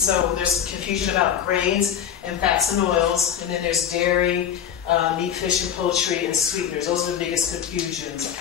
So there's confusion about grains and fats and oils, and then there's dairy, meat, fish, and poultry, and sweeteners. Those are the biggest confusions.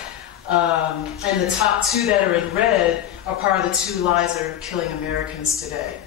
And the top two that are in red are part of the two lies that are killing Americans today.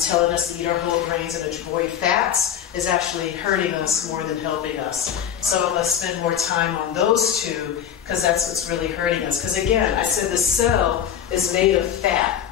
Telling us to eat our whole grains and avoid fats is actually hurting us more than helping us. So let's spend more time on those two, because that's what's really hurting us. Because again, I said the cell is made of fat,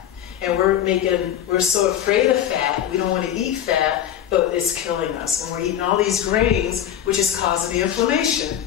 and we're so afraid of fat, we don't want to eat fat, but it's killing us. And we're eating all these grains, which is causing the inflammation.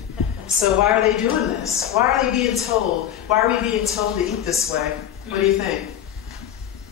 So why are they doing this? Why are we being told to eat this way? What do you think?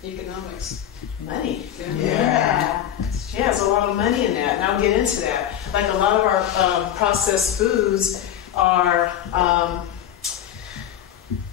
Economics. Money. Yeah, there's a lot of money in that, and I'll get into that. Like a lot of our processed foods are,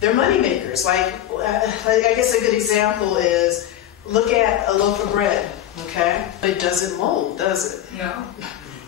they're money makers. Like I guess a good example is, look at a loaf of bread, okay? It doesn't mold, does it? No.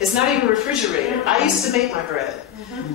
It's not even refrigerated. I used to make my bread,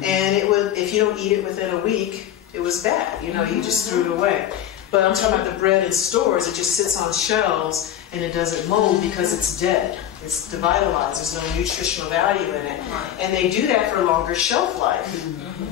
and it would, if you don't eat it within a week, it was bad. You know, you just threw it away. But I'm talking about the bread in stores. It just sits on shelves and it doesn't mold because it's dead. It's devitalized. There's no nutritional value in it. And they do that for a longer shelf life,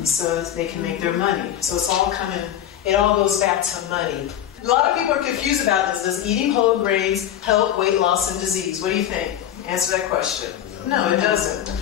so they can make their money. So it's all coming, it all goes back to money. A lot of people are confused about this. Does eating whole grains help weight loss and disease? What do you think? Answer that question. No, it doesn't.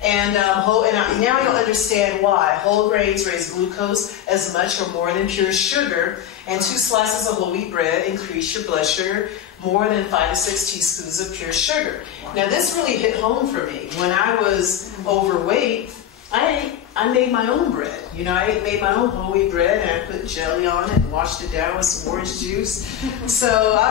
And now you'll understand why. Whole grains raise glucose as much or more than pure sugar, and 2 slices of whole wheat bread increase your blood sugar more than 5 to 6 teaspoons of pure sugar. Now this really hit home for me. When I was overweight, I made my own bread. You know, I made my own whole wheat bread, and I put jelly on it and washed it down with some orange juice. So I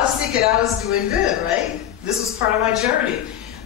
was thinking I was doing good, right? This was part of my journey.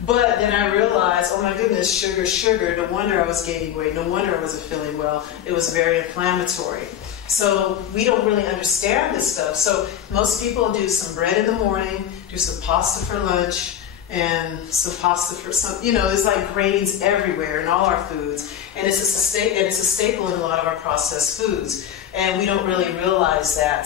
But then I realized, oh my goodness, sugar, sugar. No wonder I was gaining weight. No wonder I wasn't feeling well. It was very inflammatory. So we don't really understand this stuff. So most people do some bread in the morning, do some pasta for lunch, and some pasta for some, you know, there's like grains everywhere in all our foods. And it's a staple in a lot of our processed foods. And we don't really realize that.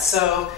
So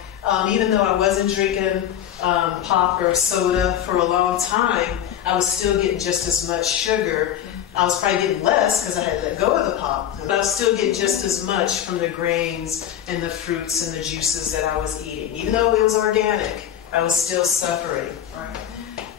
even though I wasn't drinking pop or soda for a long time, I was still getting just as much sugar. I was probably getting less because I had to let go of the pop, but I was still getting just as much from the grains and the fruits and the juices that I was eating. Even though it was organic, I was still suffering.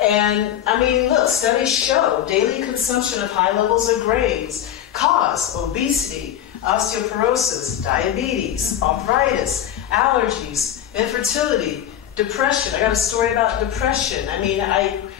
And I mean, look, studies show daily consumption of high levels of grains cause obesity, osteoporosis, diabetes, arthritis, allergies, infertility, depression. I got a story about depression. I mean,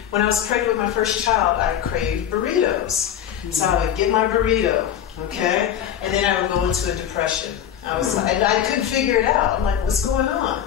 when I was pregnant with my first child, I craved burritos. So I would get my burrito, okay? And then I would go into a depression. And I couldn't figure it out. I'm like, what's going on?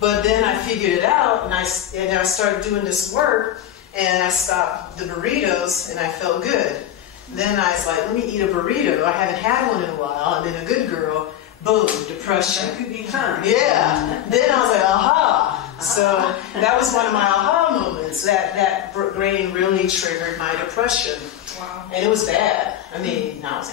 But then I figured it out, and I started doing this work, and I stopped the burritos, and I felt good. Then I was like, let me eat a burrito. I haven't had one in a while. I've been a good girl. Boom, depression. That could be her. Yeah. Then I was like, aha. So that was one of my aha moments. That grain really triggered my depression. Wow. And it was bad. I mean, I was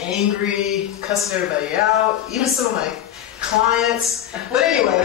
angry, cussing everybody out, even some of my clients. But anyway.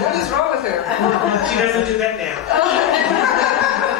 What is wrong with her? She doesn't do that now.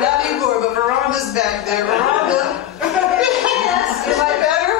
Not anymore, but Veranda's back there. Veranda. Am I better?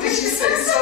Did she say so?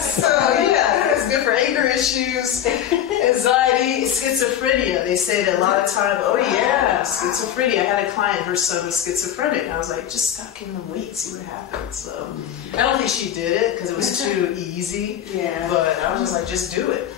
So yeah, it's good for anger issues, anxiety, schizophrenia. They say that a lot of time, oh yeah, schizophrenia. I had a client, her son was schizophrenic. I was like, just stop giving him weight, see what happens. So I don't think she did it because it was too easy. Yeah. But I was just like, just do it.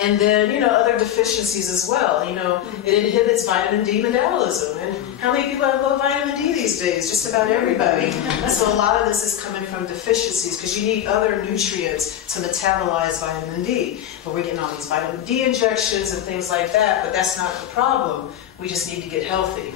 And then, you know, other deficiencies as well. You know, it inhibits vitamin D metabolism. And how many people have low vitamin D these days? Just about everybody. So a lot of this is coming from deficiencies because you need other nutrients to metabolize vitamin D. But we're getting all these vitamin D injections and things like that, but that's not the problem. We just need to get healthy.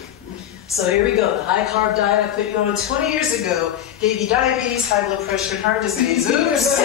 So here we go, the high-carb diet I put you on 20 years ago gave you diabetes, high blood pressure, and heart disease. Oops!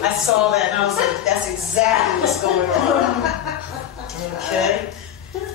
I saw that and I was like, that's exactly what's going on. Okay?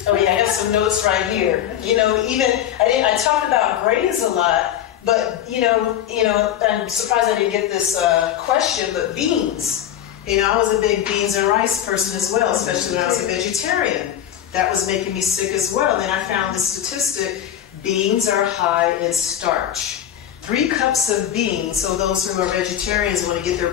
Oh yeah, I got some notes right here. You know, even, I talked about grains a lot, But I'm surprised I didn't get this question, but beans. I was a big beans and rice person as well, especially when I was a vegetarian. That was making me sick as well. Then I found this statistic, beans are high in starch. 3 cups of beans, so those who are vegetarians want to get their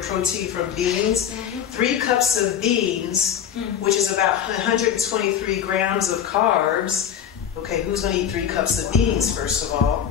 protein from beans, 3 cups of beans, which is about 123 grams of carbs. Okay, who's going to eat 3 cups of beans, first of all?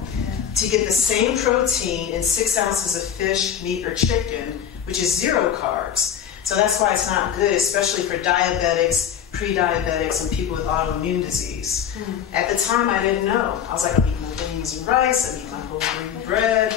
To get the same protein in 6 ounces of fish, meat, or chicken, which is 0 carbs. So that's why it's not good, especially for diabetics, pre-diabetics, and people with autoimmune disease. At the time, I didn't know. I was like, I'm eating my beans and rice, I'm eating my whole grain bread.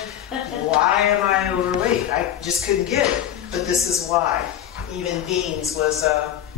Why am I overweight? I just couldn't get it. But this is why. Even beans was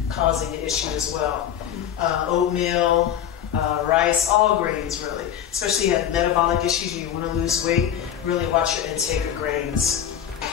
causing the issue as well. Oatmeal, rice, all grains really. Especially if you have metabolic issues, you want to lose weight, really watch your intake of grains.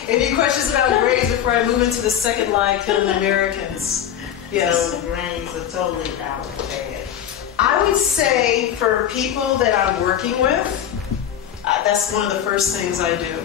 Any questions about grains before I move into the second lie, killing Americans? Yes. So the grains are totally out of bad. I would say for people that I'm working with, that's one of the first things I do.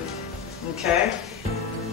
Okay?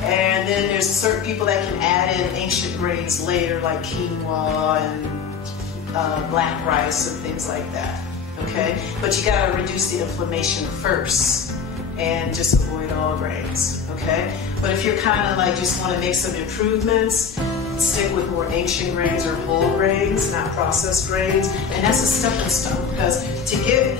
And then there's certain people that can add in ancient grains later, like quinoa and black rice and things like that. Okay? But you gotta reduce the inflammation first and just avoid all grains. Okay? But if you're kind of like just want to make some improvements, stick with more ancient grains or whole grains, not processed grains, and that's a stepping stone. Because to get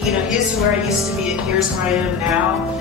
to where I used to be and here's where I am now,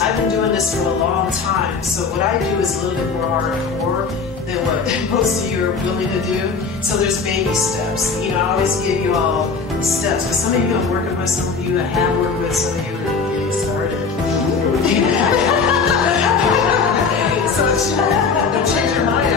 I've been doing this for a long time. So what I do is a little bit more hardcore than what most of you are willing to do. So there's baby steps. I always give you all steps. But some of you I'm working with, some of you I have worked with, some of you are getting started. So change your mind.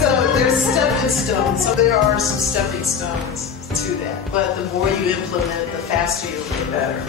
So there's stepping stones. So there are some stepping stones to that. But the more you implement, the faster you'll get better.